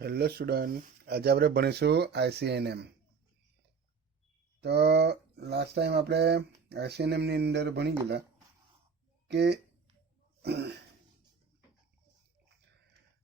Hello student, આજે આપણે ભણીશું આઈસીએનએમ. તો લાસ્ટ ટાઈમ આપણે આઈસીએનએમની અંદર ભણી ગયેલા કે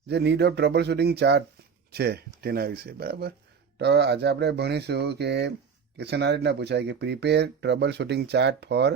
જે need of trouble shooting chart છે તેના વિશે, બરાબર. તો આજે આપણે ભણીશું કે ક્વેશ્ચન આ રીતના પૂછાય કે prepare trouble shooting chart for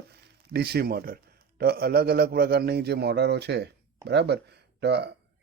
DC motor. તો અલગ અલગ પ્રકારની જે મોટરો છે, બરાબર. તો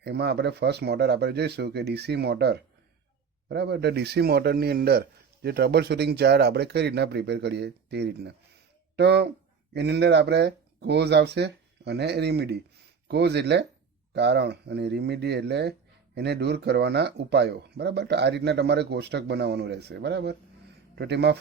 એમાં આપણે ફર્સ્ટ મોટર આપણે જોઈશું કે ડીસી મોટર, બરાબર. તો ડીસી મોટરની અંદર જે ટ્રબલ શૂટિંગ ચાર્ટ આપણે કઈ રીતના પ્રિપેર કરીએ તે રીતના. તો એની અંદર આપણે કોઝ આવશે અને રેમિડી. કોઝ એટલે કારણ અને રેમિડી એટલે એને દૂર કરવાના ઉપાયો, બરાબર. તો આ રીતના તમારે કોષ્ટક બનાવવાનું રહેશે, બરાબર. તો તેમાં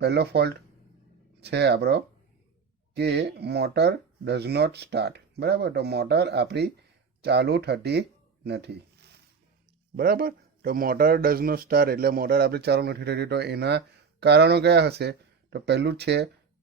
પહેલો ફોલ્ટ છે આપણો કે મોટર ડઝ નોટ સ્ટાર્ટ, બરાબર. તો મોટર આપણી ચાલુ થતી નથી, બરાબર. તો મોટર ડઝ નોટ સ્ટાર્ટ એટલે મોટર આપણી ચાલુ નથી થતી. તો એના કારણો કયા હશે? તો પહેલું છે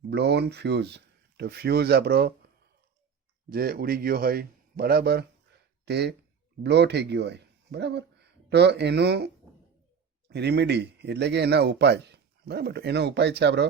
બ્લોન ફ્યુઝ. તો ફ્યુઝ આપણો જે ઉડી ગયો હોય, બરાબર, તે બ્લો થઈ ગયો હોય, બરાબર. તો એનું રેમિડી એટલે કે એના ઉપાય, બરાબર. તો એનો ઉપાય છે આપણો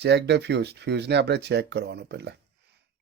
ચેક ધ ફ્યુઝ. ફ્યુઝને આપણે ચેક કરવાનું પહેલાં,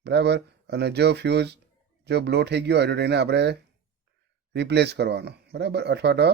બરાબર. અને જો ફ્યુઝ જો બ્લો થઈ ગયો હોય તો એને આપણે રિપ્લેસ કરવાનો, બરાબર. અથવા તો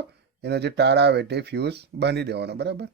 એનો જે તાર આવે તે ફ્યુઝ બાંધી દેવાનો, બરાબર.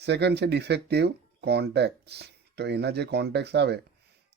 સેકન્ડ છે ડિફેક્ટિવ કોન્ટેક્ટ્સ. તો એના જે કોન્ટેક્ટ્સ આવે,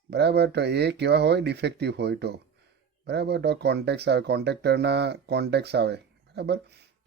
બરાબર, તો એ કેવા હોય? ડિફેક્ટિવ હોય તો, બરાબર. તો કોન્ટેક્ટ્સ આવે, કોન્ટેક્ટરના કોન્ટેક્ટ્સ આવે, બરાબર.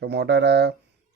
તો મોટર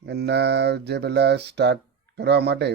એના જે પહેલાં સ્ટાર્ટ કરવા માટે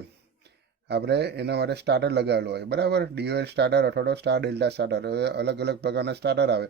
આપણે એના માટે સ્ટાર્ટર લગાવેલું હોય, બરાબર. ડીઓએલ સ્ટાર્ટર અથવા તો સ્ટાર ડેલ્ટા સ્ટાર્ટર, અલગ અલગ પ્રકારના સ્ટાર્ટર આવે,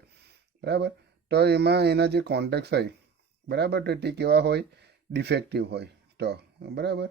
બરાબર. તો એમાં એના જે કોન્ટેક્ટ્સ હોય, બરાબર, તો તે કેવા હોય? ડિફેક્ટિવ હોય તો, બરાબર.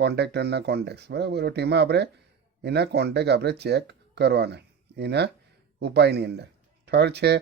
કોન્ટેક્ટરના કોન્ટેક્ટ્સ, બરાબર. તો તેમાં આપણે એના કોન્ટેક્ટ આપણે ચેક કરવાના એના ઉપાયની અંદર. થર્ડ છે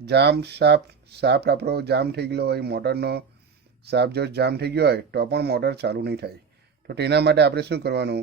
જામ શાફ્ટ. શાફ્ટ આપણો જામ થઈ ગયેલો હોય, મોટરનો શાફ્ટ જો જામ થઈ ગયો હોય તો પણ મોટર ચાલુ નહીં થાય. તો તેના માટે આપણે શું કરવાનું?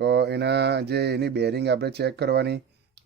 તો એના જે એની બેરિંગ આપણે ચેક કરવાની,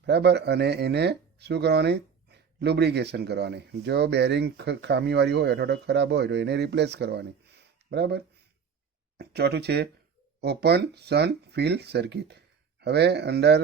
બરાબર. અને એને શું કરવાની? લુબ્રિકેશન કરવાની. જો બેરિંગ ખામીવાળી હોય અથવા તો ખરાબ હોય તો એને રિપ્લેસ કરવાની, બરાબર. ચોથું છે ઓપન સન ફિલ સર્કિટ. હવે અંદર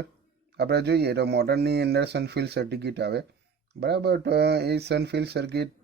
આપણે જોઈએ તો મોટરની અંદર સનફિલ સર્કિટ આવે, બરાબર. તો એ સનફિલ સર્કિટ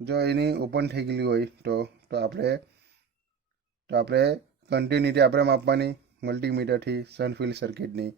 જો એની ઓપન થઈ ગયેલી હોય તો આપણે કન્ટિન્યુટી આપણે માપવાની મલ્ટીમીટરથી સનફિલ સર્કિટની,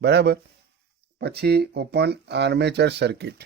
બરાબર. પછી ઓપન આર્મેચર સર્કિટ,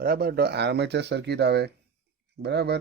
બરાબર. તો આર્મેચર સર્કિટ આવે, બરાબર.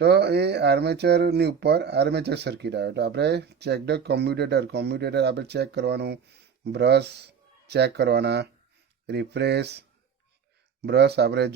તો એ આર્મેચરની ઉપર આર્મેચર સર્કિટ આવે તો આપણે ચેક ધ કોમ્યુટેટર આપણે ચેક કરવાનું, બ્રશ ચેક કરવાના, રિફ્રેશ બ્રશ આપણે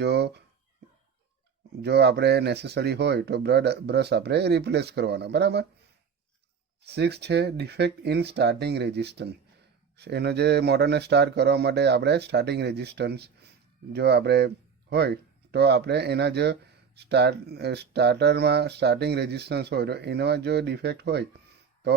જો આપણે નેસેસરી હોય તો બ્રશ આપણે રિપ્લેસ કરવાના, બરાબર. 6 છે ડિફેક્ટ ઇન સ્ટાર્ટિંગ રેઝિસ્ટન્સ. એનો જે મોટરને સ્ટાર્ટ કરવા માટે આપણે સ્ટાર્ટિંગ રેઝિસ્ટન્સ જો આપણે હોય તો આપણે એના જે સ્ટાર્ટરમાં સ્ટાર્ટિંગ રેઝિસ્ટન્સ હોય તો એનામાં જો ડિફેક્ટ હોય તો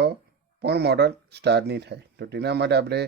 પણ મોટર સ્ટાર્ટ નહીં થાય. તો તેના માટે આપણે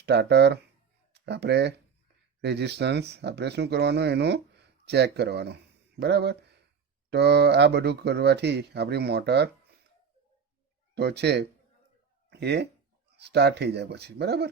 સ્ટાર્ટર આપણે રેઝિસ્ટન્સ આપણે શું કરવાનું? એનું ચેક કરવાનું, બરાબર. તો આ બધું કરવાથી આપણી મોટર તો છે એ સ્ટાર્ટ થઈ જાય પછી, બરાબર.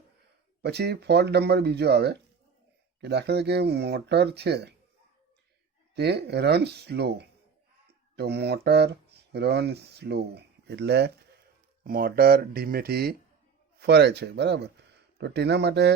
પછી ફોલ્ટ નંબર બીજો આવે કે દાખલા તરીકે મોટર છે તે રન સ્લો. તો મોટર રન સ્લો એટલે મોટર ધીમેથી ફરે છે, બરાબર. તો તેના માટે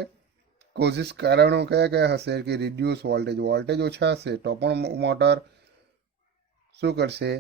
કોઝિસ કારણો કયા કયા હશે? કે રિડ્યુસ વોલ્ટેજ ઓછા હશે તો પણ મોટર શું કરશે?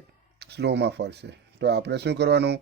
સ્લોમાં ફરશે. તો આપણે શું કરવાનું?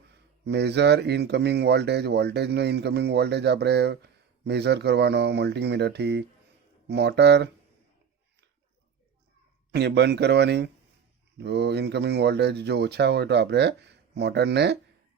મેઝર ઇનકમિંગ વોલ્ટેજનો ઇનકમિંગ વોલ્ટેજ આપણે મેઝર કરવાનો મલ્ટીમીટરથી. મોટર એ બંધ કરવાની. જો ઇનકમિંગ વોલ્ટેજ જો ઓછા હોય તો આપણે મોટરને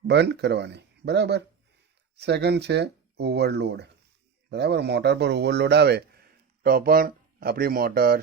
બંધ કરવાની, બરાબર. સેકન્ડ છે ઓવરલોડ, બરાબર. મોટર પર ઓવરલોડ આવે તો પણ આપણી મોટર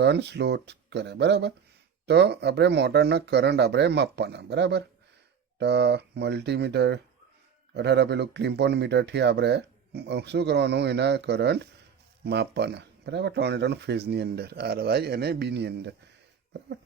રન સ્લો કરે, બરાબર. તો આપણે મોટરના કરંટ આપણે માપવાના, બરાબર. તો મલ્ટીમીટર અથવા પેલું ક્લિમ્પોન મીટરથી આપણે શું કરવાનું? એના કરંટ માપવાના, બરાબર. ટર્નેટોન ફેઝની અંદર RY અને બીની અંદર, બરાબર.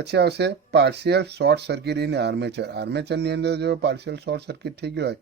પછી આવશે partial short circuit in armature. આર્મેચરની અંદર જો પાર્શિયલ શોર્ટ સર્કિટ થઈ ગયું હોય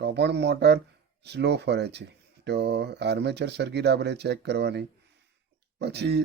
તો પણ મોટર સ્લો ફરે છે. તો આર્મેચર સર્કિટ આપણે ચેક કરવાની. પછી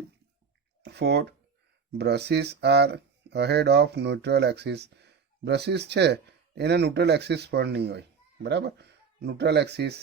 4, brushes are ahead of neutral axis. Brushes છે એના ન્યુટ્રલ એક્સિસ પર નહીં હોય, બરાબર. ન્યુટ્રલ એક્સિસ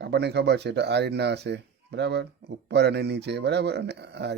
આપણને ખબર છે તો આ રીતના હશે, બરાબર, ઉપર અને નીચે, બરાબર, અને આ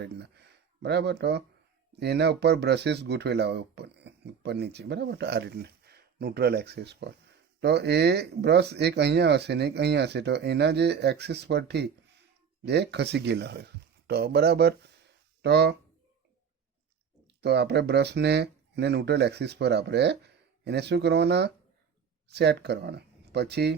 રીતના, બરાબર. તો એના ઉપર બ્રશિસ ગોઠવેલા હોય, ઉપર નીચે, બરાબર. તો આ રીતના ન્યુટ્રલ એક્સિસ પર. તો એ બ્રશ એક અહીંયા હશે ને એક અહીંયા હશે, તો એના જે એક્સિસ પરથી એ ખસી ગયેલા હોય તો, બરાબર. તો આપણે બ્રશને એને ન્યુટ્રલ એક્સિસ પર આપણે એને શું કરવાના, સેટ કરવાના. પછી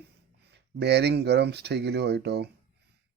બેરિંગ ગરમ થઈ ગયેલું હોય તો,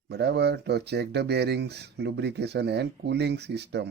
બરાબર. તો check the bearings lubrication and cooling system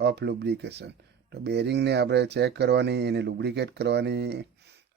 of lubrication. તો બેરિંગને આપણે ચેક કરવાની, એને લુબ્રિકેટ કરવાની,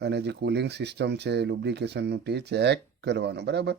અને જે કુલિંગ સિસ્ટમ છે લુબ્રિકેશનનું તે ચેક કરવાનું, બરાબર.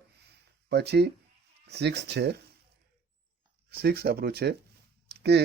પછી 6 છે, 6 આપણું છે કે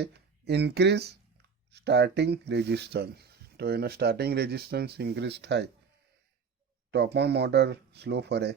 ઇન્ક્રીઝ સ્ટાર્ટિંગ રેઝિસ્ટન્સ. તો એનો સ્ટાર્ટિંગ રેઝિસ્ટન્સ ઇન્ક્રીઝ થાય તો પણ મોટર સ્લો ફરે,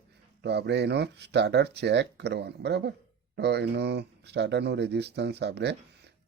તો આપણે એનો સ્ટાર્ટર ચેક કરવાનું, બરાબર. તો એનું સ્ટાર્ટરનું રેઝિસ્ટન્સ આપણે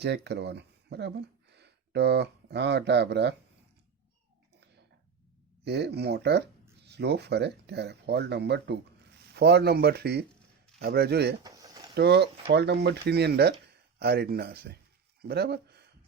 ચેક કરવાનું, બરાબર. તો આ હતા આપણા એ મોટર સ્લો ફરે ત્યારે. Fault number 2. ફોલ્ટ નંબર 3 આપણે જોઈએ તો ફોલ્ટ નંબર 3ની અંદર આ રીતના હશે, બરાબર.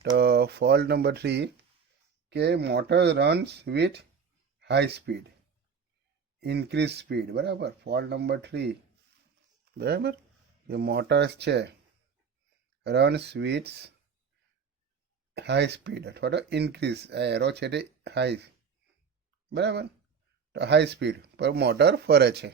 તો ફોલ્ટ નંબર 3 કે motor runs with high speed, increase speed, બરાબર. ફોલ્ટ નંબર 3, બરાબર, જે મોટર્સ છે રન્સ વિથ હાઈ સ્પીડ અથવા તો ઇન્ક્રીઝ, આ એરો છે તે હાઈ, બરાબર. તો હાઈ સ્પીડ પર મોટર ફરે છે.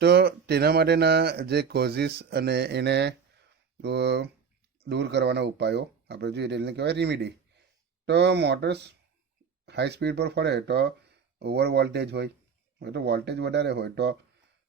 તો તેના માટેના જે કોઝિસ અને એને દૂર કરવાના ઉપાયો આપણે જોઈએ, એટલે કહેવાય રેમિડી. તો મોટર્સ હાઈ સ્પીડ પર ફરે તો ઓવર વોલ્ટેજ હોય, તો વોલ્ટેજ વધારે હોય તો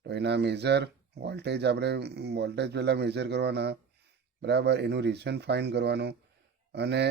એના મેજર વોલ્ટેજ આપણે વોલ્ટેજ પહેલાં મેજર કરવાના, બરાબર. એનું રીઝન ફાઇન્ડ કરવાનું, અને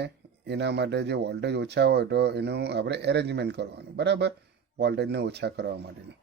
એના માટે જે વોલ્ટેજ ઓછા હોય તો એનું આપણે એરેન્જમેન્ટ કરવાનું, બરાબર, વોલ્ટેજને ઓછા કરવા માટેનું.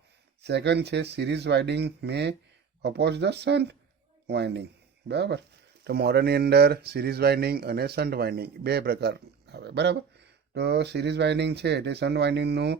સેકન્ડ છે series winding May oppose the shunt winding, બરાબર. તો મોટરની અંદર સિરીઝ વાઇન્ડિંગ અને શન્ટ વાઇન્ડિંગ બે પ્રકાર આવે, બરાબર. તો સિરીઝ વાઇન્ડિંગ છે તે શન્ટ વાઇન્ડિંગનું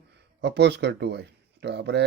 અપોઝ કરતું હોય, તો આપણે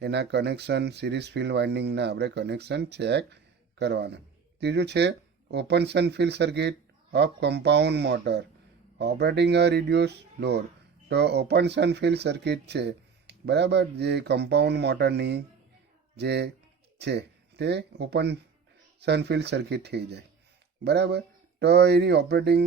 એના કનેક્શન સિરીઝ ફિલ્ડ વાઇન્ડિંગના આપણે કનેક્શન ચેક કરવાના. ત્રીજું છે open shunt field circuit of compound motor operating a reduce load. તો ઓપન શન્ટ ફિલ્ડ સર્કિટ છે, બરાબર, જે કમ્પાઉન્ડ મોટરની જે છે તે ઓપન શન્ટ ફિલ્ડ સર્કિટ થઈ જાય, બરાબર. તો એની ઓપરેટિંગ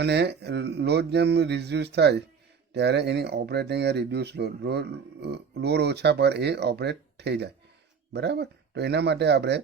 અને લોડ જેમ રિડ્યુસ થાય ત્યારે એની ઓપરેટિંગ રિડ્યુસ લોડ ઓછા પર એ ઓપરેટ થઈ જાય, બરાબર. તો એના માટે આપણે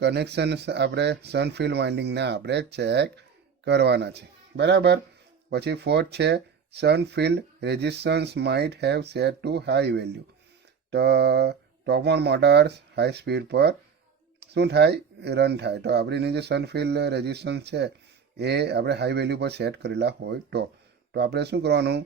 કનેક્શન આપણે શન્ટ ફિલ્ડ વાઇન્ડિંગના આપણે ચેક કરવાના છે, બરાબર. પછી 4th છે shunt field resistance might have set two high value. તો પણ મોટર્સ હાઈ સ્પીડ પર શું થાય, રન થાય. તો આપણી જે શન્ટ ફિલ્ડ રેઝિસ્ટન્સ છે એ આપણે હાઈ વેલ્યુ પર સેટ કરેલા હોય તો આપણે શું કરવાનું,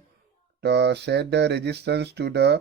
તો set the resistance to the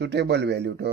suitable value. તો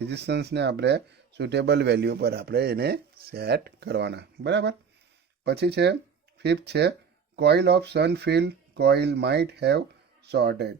રેઝિસ્ટન્સને આપણે સુટેબલ વેલ્યુ પર આપણે એને સેટ કરવાના, બરાબર. પછી છે 5th છે coil of shunt field coil might have shorted.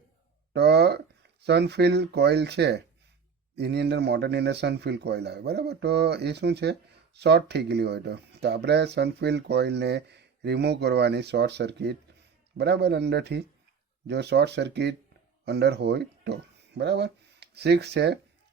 તો શન્ટ ફિલ્ડ કોઇલ છે એની અંદર મોટરની અંદર શન્ટ ફિલ્ડ કોઇલ આવે, બરાબર. તો એ શું છે, શોર્ટ થઈ ગયેલી હોય તો આપણે શન્ટ ફિલ્ડ કોઇલને રિમૂવ કરવાની, શોર્ટ સર્કિટ, બરાબર, અંદરથી જો શોર્ટ સર્કિટ અંદર હોય તો, બરાબર. 6 છે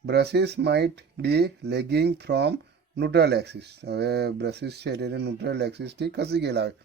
brushes might be lagging from neutral axis. હવે બ્રશિસ છે તેને ન્યુટ્રલ એક્સિસથી ખસી ગયેલા હોય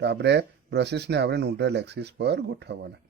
તો આપણે બ્રશિસને આપણે ન્યુટ્રલ એક્સિસ પર ગોઠવવાના,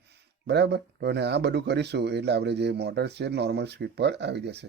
બરાબર. તો અને આ બધું કરીશું એટલે આપણે જે મોટર્સ છે નોર્મલ સ્પીડ પર આવી જશે,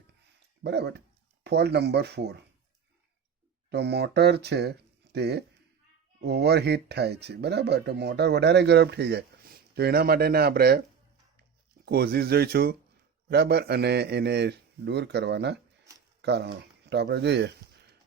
બરાબર. ફોલ્ટ નંબર 4, તો મોટર છે તે ઓવરહીટ થાય છે, બરાબર. તો મોટર વધારે ગરમ થઈ જાય તો એના માટેના આપણે કોઝિસ જોઈશું, બરાબર, અને એને દૂર કરવાના કારણો. તો આપણે જોઈએ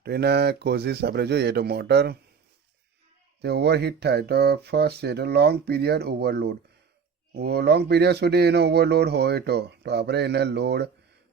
તો એના કોઝિસ આપણે જોઈએ તો મોટર તે ઓવરહીટ થાય. તો ફર્સ્ટ છે તો long period overload. Long period સુધી એનો ઓવરલોડ હોય તો આપણે એને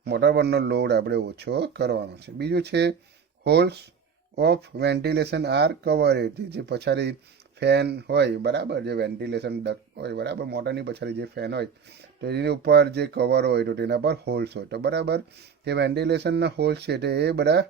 મોટર પરનો લોડ આપણે ઓછો કરવાનો છે. બીજું છે holes of ventilation are coverage. જે પછાડી ફેન હોય બરાબર, જે વેન્ટિલેશન ડક્ટ હોય બરાબર, મોટરની પછાડી જે ફેન હોય તો એની ઉપર જે કવર હોય તો તેના પર હોલ્સ હોય તો બરાબર, તે વેન્ટિલેશનના હોલ્સ છે તે એ બધા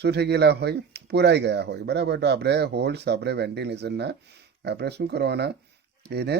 શું થઈ ગયેલા હોય, પૂરાઈ ગયા હોય બરાબર. તો આપણે હોલ્સ આપણે વેન્ટિલેશનના આપણે શું કરવાના, એને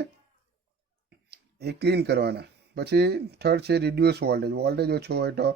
એ ક્લીન કરવાના. પછી થર્ડ છે રિડ્યુસ વોલ્ટેજ. વોલ્ટેજ ઓછો હોય તો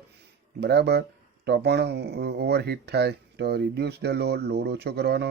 બરાબર, તો પણ ઓવરહીટ થાય તો રિડ્યુસ ધ લોડ ઓછો કરવાનો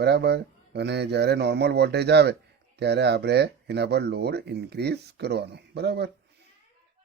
બરાબર. અને જ્યારે નોર્મલ વોલ્ટેજ આવે ત્યારે આપણે એના પર લોડ ઇન્ક્રીઝ કરવાનો બરાબર.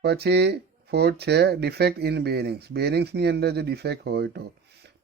પછી ફોર્થ છે ડિફેક્ટ ઇન બેરિંગ્સ. બેરિંગ્સની અંદર જો ડિફેક્ટ હોય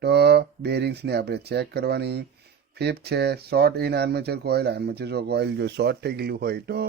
તો બેરિંગ્સને આપણે ચેક કરવાની. ફિફ્થ છે short in armature coil. Armature coil જો શોર્ટ થઈ ગયેલું હોય તો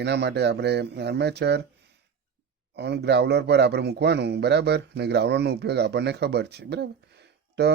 એના માટે આપણે આર્મેચર ઓન ગ્રાઉલર પર આપણે મૂકવાનું બરાબર. અને ગ્રાઉલરનો ઉપયોગ આપણને ખબર છે બરાબર. તો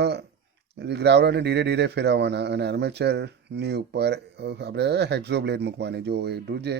ગ્રાઉલરને ધીરે ધીરે ફેરવવાના અને આર્મેચરની ઉપર આપણે હેક્ઝો બ્લેડ મૂકવાની. જો એ ધ્રુજે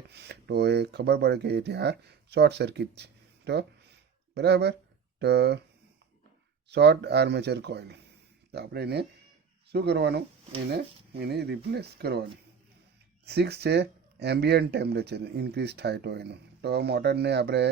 તો એ ખબર પડે કે ત્યાં શોર્ટ સર્કિટ છે તો બરાબર. તો શોર્ટ આર્મેચર કોઇલ તો આપણે એને શું કરવાનું, એને રિપ્લેસ કરવાનું. 6 છે એમ્બિયન્ટ ટેમ્પરેચર ઇન્ક્રીઝ થાય તો એનું તો મોટરને આપણે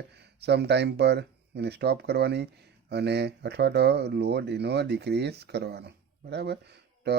સમ ટાઈમ પર એને સ્ટોપ કરવાની અને અથવા તો લોડ એનો ડિક્રીઝ કરવાનો બરાબર. તો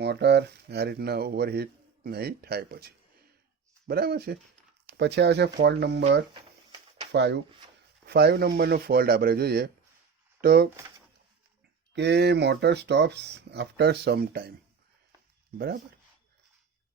મોટર આ રીતના ઓવરહીટ નહીં થાય પછી બરાબર છે. પછી આવે છે ફોલ્ટ નંબર 5. 5 નંબરનો ફોલ્ટ આપણે જોઈએ તો કે motor stops after some time બરાબર.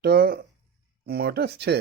તો મોટર્સ છે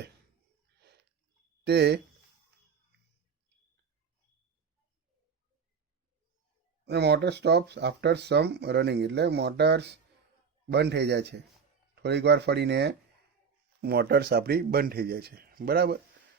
તે motor stops after some running, એટલે મોટર્સ બંધ થઈ જાય છે. થોડીક વાર ફરીને મોટર્સ આપણી બંધ થઈ જાય છે બરાબર.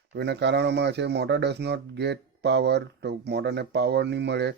તો એના કારણોમાં છે motor does not get power. તો મોટરને પાવર નહીં મળે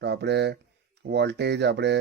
તો આપણે વોલ્ટેજ આપણે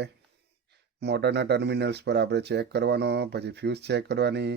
મોટરના ટર્મિનલ્સ પર આપણે ચેક કરવાનો. પછી ફ્યુઝ ચેક કરવાની.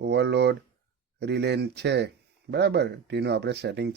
ઓવરલોડ રિલે છે બરાબર, તેનું આપણે સેટિંગ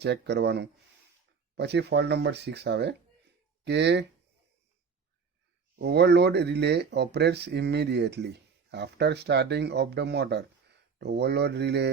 ચેક કરવાનું. પછી ફોલ્ટ નંબર 6 આવે કે overload relay operates immediately after starting of the motor. તો ઓવરલોડ રિલે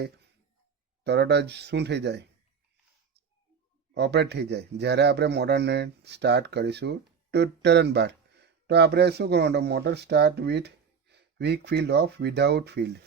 તરત જ શું થઈ જાય, ઓપરેટ થઈ જાય જ્યારે આપણે મોટરને સ્ટાર્ટ કરીશું તો ટર્ન બાર. તો આપણે શું કરવાનું, motor start with weak field of without field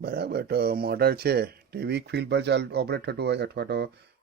બરાબર. તો મોટર છે તે વીક ફિલ્ડ પર ઓપરેટ થતું હોય અથવા તો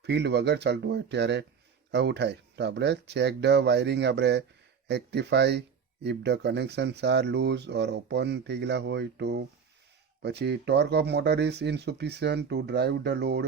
ફિલ્ડ વગર ચાલતું હોય ત્યારે આવું થાય. તો આપણે ચેક ધ વાયરિંગ આપણે rectify if the connections are loose or open થઈ ગયેલા હોય તો. પછી torque of motor is insufficient to drive the load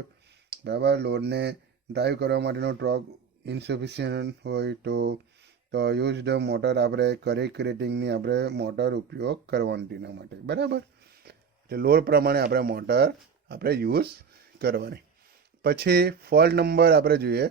બરાબર. લોડને ડ્રાઈવ કરવા માટેનો ટોર્ક ઇનસફિશિયન્ટ હોય તો યુઝ ધ મોટર આપણે કરેક્ટ રેટિંગની આપણે મોટર ઉપયોગ કરવાની તેના માટે બરાબર. એટલે લોડ પ્રમાણે આપણે મોટર આપણે યુઝ કરવાની. પછી ફોલ્ટ નંબર આપણે જોઈએ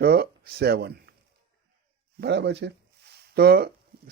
તો 7 બરાબર છે. તો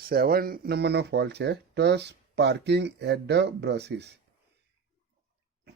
7 નંબરનો ફોલ્ટ છે તો સ્પાર્કિંગ એટ ધ બ્રશિસ.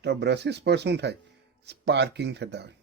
તો બ્રશિસ પર શું થાય, સ્પાર્કિંગ થતા હોય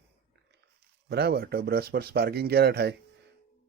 બરાબર. તો બ્રશ પર સ્પાર્કિંગ ક્યારે થાય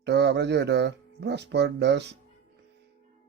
તો આપણે જોઈએ તો બ્રશ પર ડસ્ટ,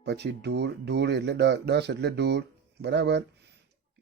પછી ધૂળ એટલે ડસ્ટ એટલે ધૂળ બરાબર.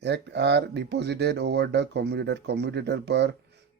Act are deposited over the commutator પર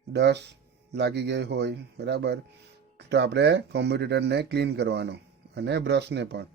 ડસ્ટ લાગી ગઈ હોય બરાબર. તો આપણે કોમ્પ્યુટેટરને ક્લીન કરવાનું અને બ્રશને પણ.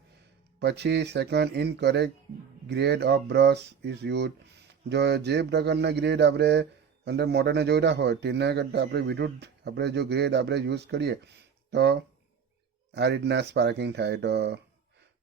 પછી second incorrect grade of brush is use. જો જે પ્રકારના ગ્રેડ આપણે અંદર મોટરને જોઈતા હોય તેના કરતાં આપણે વિરુદ્ધ આપણે જો ગ્રેડ આપણે યુઝ કરીએ તો આ રીતના સ્પાર્કિંગ થાય. તો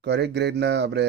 કરેક્ટ ગ્રેડના આપણે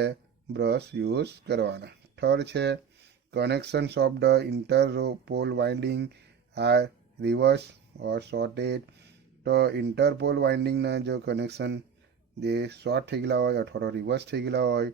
બ્રશ યુઝ કરવાના. થર્ડ છે connections of the interpole winding are reverse or shorted. તો ઇન્ટરપોલ વાઇન્ડિંગના જો કનેક્શન જે શોર્ટ થઈ ગયેલા હોય અથવા તો રિવર્સ થઈ ગયેલા હોય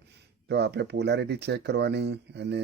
તો આપણે પોલારિટી ચેક કરવાની અને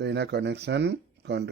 તો એના કનેક્શન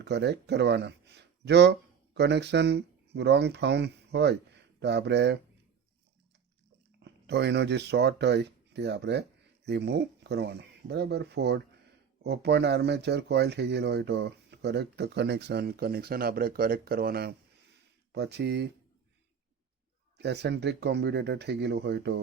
કરેક્ટ કરવાના. જો કનેક્શન રોંગ ફાઉન્ડ હોય તો આપણે તો એનો જે શોર્ટ હોય તે આપણે રિમૂવ કરવાનો બરાબર. ફોર્થ ઓપન આર્મેચર કોઇલ થઈ ગયેલો હોય તો કરેક્ટ કનેક્શન આપણે કરેક્ટ કરવાના. પછી એસેન્ટ્રિક કોમ્પ્યુટેટર થઈ ગયેલું હોય તો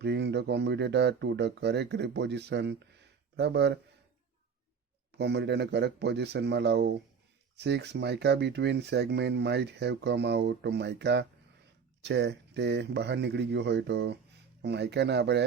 bring the commutator to the correct reposition. બરાબર, કોમ્પ્યુટેરને કરેક્ટ પોઝિશનમાં લાવો. 6 mica between segment might have come out. તો માઇકા છે તે બહાર નીકળી ગયો હોય તો માઇકાને આપણે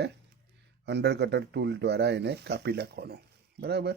અંડર કટર ટૂલ દ્વારા એને કાપી નાખવાનું. બરાબર,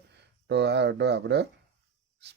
તો આ હતો આપણે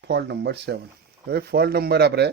ફોલ્ટ નંબર 7. હવે ફોલ્ટ નંબર આપણે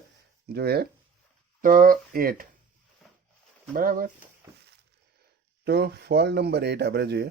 જોઈએ તો 8. બરાબર, તો ફોલ્ટ નંબર 8 આપણે જોઈએ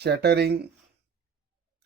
ચેટરિંગ,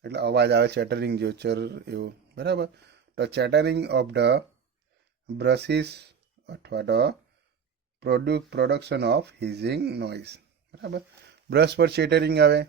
એટલે અવાજ આવે ચેટરિંગ જેવો ચર એવું. બરાબર, તો ચેટરિંગ ઓફ ધ બ્રશિસ અથવા તો પ્રોડક્શન ઓફ હિઝિંગ નોઇઝ. બરાબર, બ્રશ પર ચેટરિંગ આવે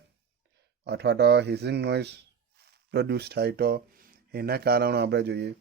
અથવા તો હિઝિંગ નોઇઝ પ્રોડ્યુસ થાય તો એના કારણો આપણે જોઈએ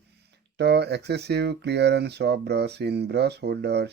તો excessive clearance of brush in brush holders.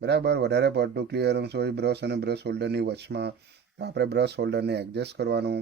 બરાબર, વધારે પડતું ક્લિયરન્સ હોય બ્રશ અને બ્રશ હોલ્ડરની વચમાં તો આપણે બ્રશ હોલ્ડરને એડજસ્ટ કરવાનું.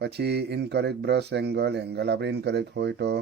પછી ઇનકરેક્ટ બ્રશ એંગલ આપણે ઇનકરેક્ટ હોય તો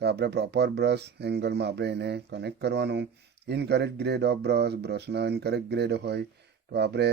આપણે પ્રોપર બ્રશ એંગલમાં આપણે એને કનેક્ટ કરવાનું. ઇનકરેક્ટ ગ્રેડ ઓફ બ્રશના ઇનકરેક્ટ ગ્રેડ હોય તો આપણે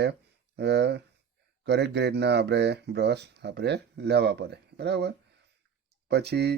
કરેક્ટ ગ્રેડના આપણે બ્રશ આપણે લેવા પડે. બરાબર, પછી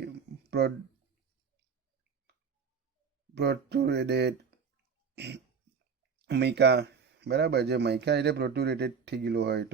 પ્રોટ્રુડેડ મૈકા. બરાબર, જે મૈકા એટલે પ્રોટ્રુડેટેડ થઈ ગયેલું હોય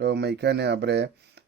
તો મૈકાને આપણે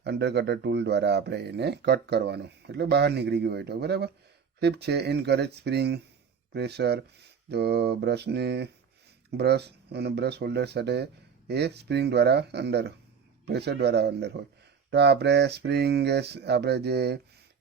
અંડર કટર ટૂલ દ્વારા આપણે એને કટ કરવાનું, એટલે બહાર નીકળી ગયું હોય તો. બરાબર, 5 છે ઇનકરેક્ટ સ્પ્રિંગ પ્રેશર. તો બ્રશ અને બ્રશ હોલ્ડર સાથે એ સ્પ્રિંગ દ્વારા પ્રેશર દ્વારા અંદર હોય તો આપણે સ્પ્રિંગ આપણે જે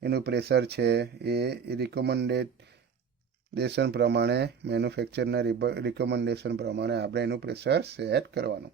એનું પ્રેશર છે એ રિકમેન્ડેશન પ્રમાણે મેન્યુફેક્ચરના રિકમેન્ડેશન પ્રમાણે આપણે એનું પ્રેશર સેટ કરવાનું.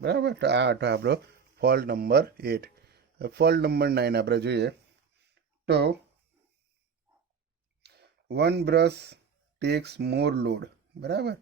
બરાબર, તો આ હતો આપણો ફોલ્ટ નંબર 8. ફોલ્ટ નંબર 9 આપણે જોઈએ તો વન બ્રશ ટેક્સ મોર લોડ. બરાબર,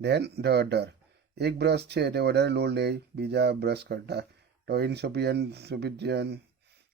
ધેન ધ અધર. એક બ્રશ છે તે વધારે લોડ લે બીજા બ્રશ કરતાં તો સુફિશિયન્ટ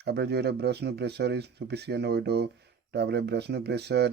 આપણે જોઈએ તો બ્રશનું પ્રેશર સુફિશિયન્ટ હોય તો આપણે બ્રશનું પ્રેશર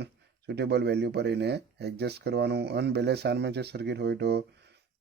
સુટેબલ વેલ્યુ પર એને એડજસ્ટ કરવાનું. અનબેલેન્સ આર્મેચર સર્કિટ હોય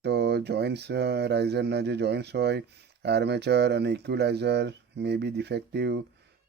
તો જોઇન્ટ્સ રાઇઝરના જે જોઇન્ટ્સ હોય આર્મેચર અને ઇક્વિલાઇઝર મે બી ડિફેક્ટિવ.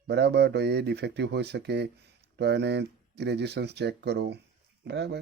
બરાબર, તો એ ડિફેક્ટિવ હોઈ શકે તો એને રેઝિસ્ટન્સ ચેક કરો. બરાબર,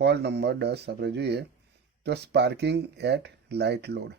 ફોલ્ટ નંબર 10 આપણે જોઈએ તો સ્પાર્કિંગ એટ લાઇટ લોડ.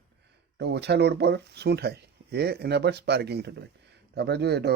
તો ઓછા લોડ પર શું થાય એના પર સ્પાર્કિંગ થતું હોય તો આપણે જોઈએ તો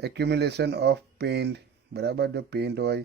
એક્યુમ્યુલેશન ઓફ પેઇન્ટ. બરાબર, જો પેઇન્ટ હોય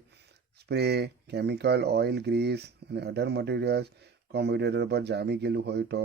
સ્પ્રે કેમિકલ ઓઇલ ગ્રીસ અને અધર મટીરિયલ્સ કોમ્પ્યુટેટર પર જામી ગયેલું હોય તો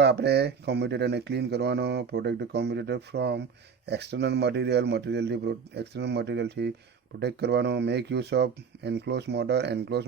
આપણે કોમ્પ્યુટેટરને ક્લીન કરવાનો. Protect the commutator from external મટીરિયલથી પ્રોટેક્ટ કરવાનો. મેક યુઝ ઓફ એન્ક્લોઝ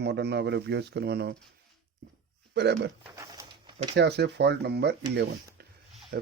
મોટરનો આપણે ઉપયોગ કરવાનો. બરાબર, પછી આવશે ફોલ્ટ નંબર 11.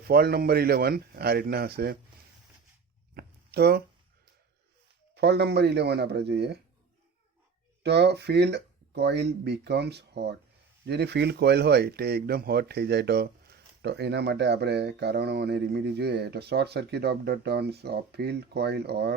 ફોલ્ટ નંબર 11 આ રીતના હશે તો ફોલ્ટ નંબર 11 આપણે જોઈએ તો ફિલ્ડ કોઇલ બીકમ્સ હોટ. જેની ફિલ્ડ કોઇલ હોય તે એકદમ હોટ થઈ જાય તો એના માટે આપણે કારણો અને રેમેડી જોઈએ તો short circuit of the turns of field coil or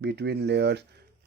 between layers.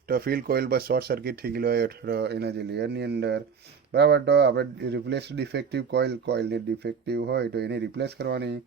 તો ફિલ્ડ કોઇલ પર શોર્ટ સર્કિટ થઈ ગયેલો હોય અથવા એના જે લેયરની અંદર. બરાબર, તો આપણે રિપ્લેસ ડિફેક્ટિવ કોઇલને ડિફેક્ટિવ હોય તો એને રિપ્લેસ કરવાની.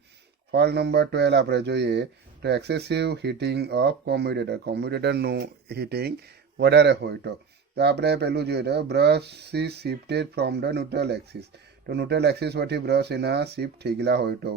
ફોલ્ટ નંબર 12 આપણે જોઈએ તો એક્સેસિવ હીટિંગ ઓફ કોમ્પ્યુટેટરનું હીટિંગ વધારે હોય તો આપણે પહેલું જોઈએ તો brush is shifted from the neutral axis. તો ન્યુટ્રલ એક્સિસ પરથી બ્રશ એના શિફ્ટ થઈ ગયેલા હોય તો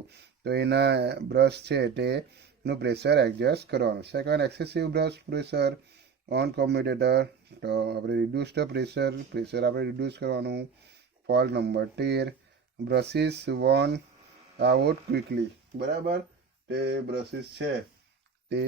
એના બ્રશ છે તેનું પ્રેશર એડજસ્ટ કરવાનું. Second, excessive brush pressure on commutator. તો આપણે રિડ્યુસ ધ પ્રેશર આપણે રિડ્યુસ કરવાનું. Fault number 13, brushes worn out quickly. બરાબર, તે બ્રશિસ છે તે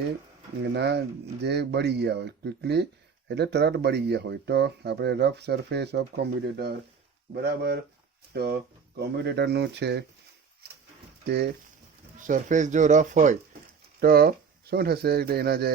એના જે બળી ગયા હોય ક્વિકલી એટલે તરત બળી ગયા હોય તો આપણે રફ સરફેસ ઓફ કોમ્પ્યુટેટર. બરાબર, તો કોમ્પ્યુટેટરનું છે તે સરફેસ જો રફ હોય તો શું થશે કે એના જે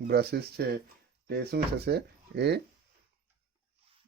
બ્રશિસ છે તે શું થશે એ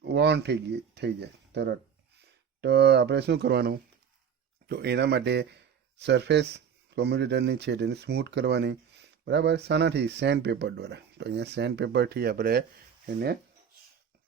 વોર્ન થઈ જાય તરત. તો આપણે શું કરવાનું તો એના માટે સરફેસ કોમ્યુટેટરની છે તેને સ્મૂથ કરવાની, બરાબર. શાનાથી? સેન્ડ પેપર દ્વારા. તો અહીંયા સેન્ડ પેપરથી આપણે એને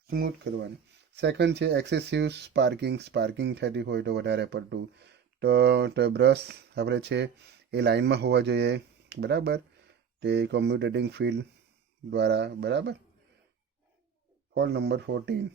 સ્મૂથ કરવાની. સેકન્ડ છે એક્સેસિવ સ્પાર્કિંગ થતી હોય તો વધારે પડતું તો બ્રશ આપણે છે એ લાઇનમાં હોવા જોઈએ, બરાબર, તે કોમ્યુટેટિંગ ફિલ્ડ દ્વારા, બરાબર. ફોલ્ટ નંબર 14,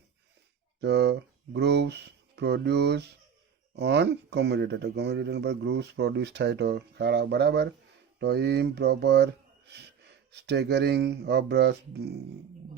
તો ગ્રુવ્સ પ્રોડ્યુસ ઓન કોમ્યુટેટર. તો કોમ્યુટેટર પર ગ્રુવ્સ પ્રોડ્યુસ થાય તો ખાડા, બરાબર. તો ઇમ્પ્રોપર સ્ટેગરિંગ ઓફ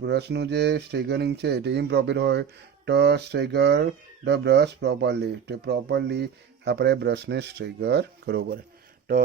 બ્રશનું જે સ્ટેગરિંગ છે તે ઇમ્પ્રોપર હોય તો સ્ટેગર ધ બ્રશ પ્રોપરલી. તે પ્રોપરલી આપણે બ્રશને સ્ટેગર કરવું પડે. તો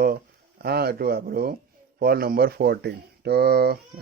આ હતું આપણું ફોલ્ટ નંબર 14. તો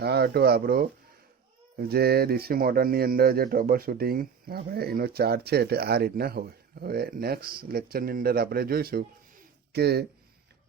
આ હતું આપણું જે ડીસી મોટરની અંદર જે ટ્રબલ શૂટિંગ આપણે એનો ચાર્ટ છે તે આ રીતના હોય. હવે નેક્સ્ટ લેક્ચરની અંદર આપણે જોઈશું કે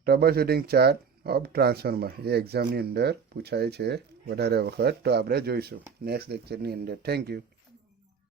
trouble shooting chart of transformer. એ એક્ઝામની અંદર પૂછાય છે વધારે વખત, તો આપણે જોઈશું નેક્સ્ટ લેક્ચરની અંદર. Thank you.